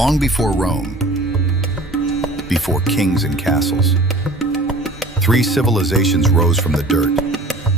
Long before Rome, before kings and castles, three civilizations rose from the dirt.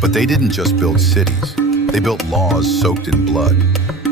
But they didn't just build cities. They built laws soaked in blood,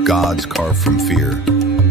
gods carved from fear,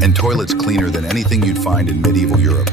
and toilets cleaner than anything you'd find in medieval Europe.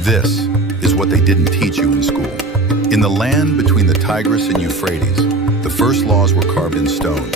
This is what they didn't teach you in school. In the land between the Tigris and Euphrates, the first laws were carved in stone.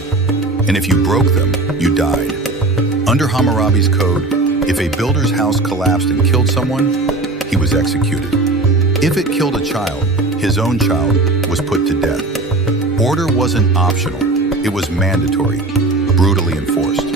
And if you broke them, you died. Under Hammurabi's code, if a builder's house collapsed and killed someone, he was executed. If it killed a child, his own child was put to death. Order wasn't optional, it was mandatory, brutally enforced.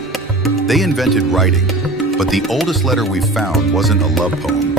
They invented writing, but the oldest letter we've found wasn't a love poem.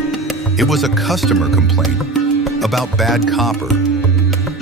It was a customer complaint about bad copper.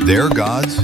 Their gods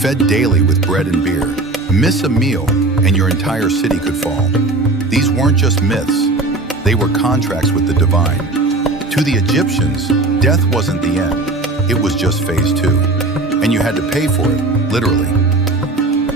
fed daily with bread and beer. Miss a meal and your entire city could fall. These weren't just myths, they were contracts with the divine. To the Egyptians, death wasn't the end, it was just phase 2. And you had to pay for it, literally.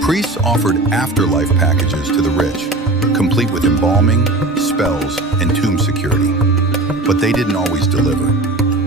Priests offered afterlife packages to the rich, complete with embalming, spells, and tomb security. But they didn't always deliver.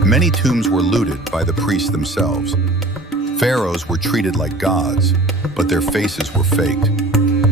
Many tombs were looted by the priests themselves. Pharaohs were treated like gods, but their faces were faked.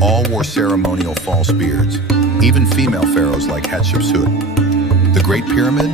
All wore ceremonial false beards, even female pharaohs like Hatshepsut. The Great Pyramid?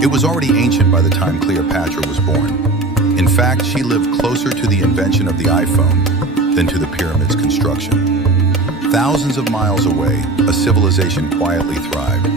It was already ancient by the time Cleopatra was born. In fact, she lived closer to the invention of the iPhone than to the pyramid's construction. Thousands of miles away, a civilization quietly thrived.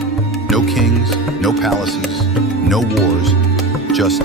No kings, no palaces, no wars, just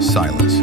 silence.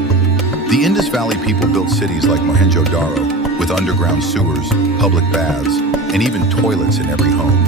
The Indus Valley people built cities like Mohenjo-Daro with underground sewers, public baths, and even toilets in every home.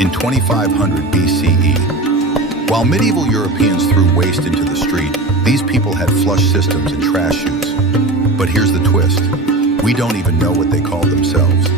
In 2500 BCE, while medieval Europeans threw waste into the street, these people had flush systems and trash chutes. But here's the twist. We don't even know what they called themselves.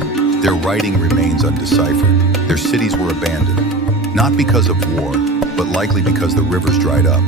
Their writing remains undeciphered. Their cities were abandoned, not because of war, but likely because the rivers dried up.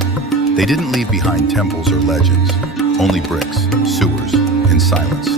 They didn't leave behind temples or legends, only bricks, sewers, and silence.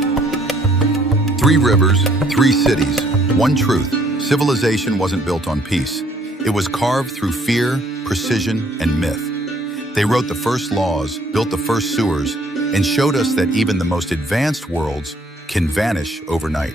3 rivers, 3 cities, one truth. Civilization wasn't built on peace. It was carved through fear, precision, and myth. They wrote the first laws, built the first sewers, and showed us that even the most advanced worlds can vanish overnight.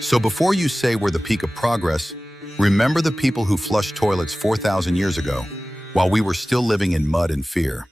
So before you say we're the peak of progress, remember the people who flushed toilets 4,000 years ago, while we were still living in mud and fear.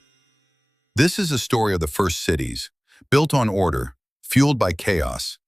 This is a story of the first cities, built on order, fueled by chaos,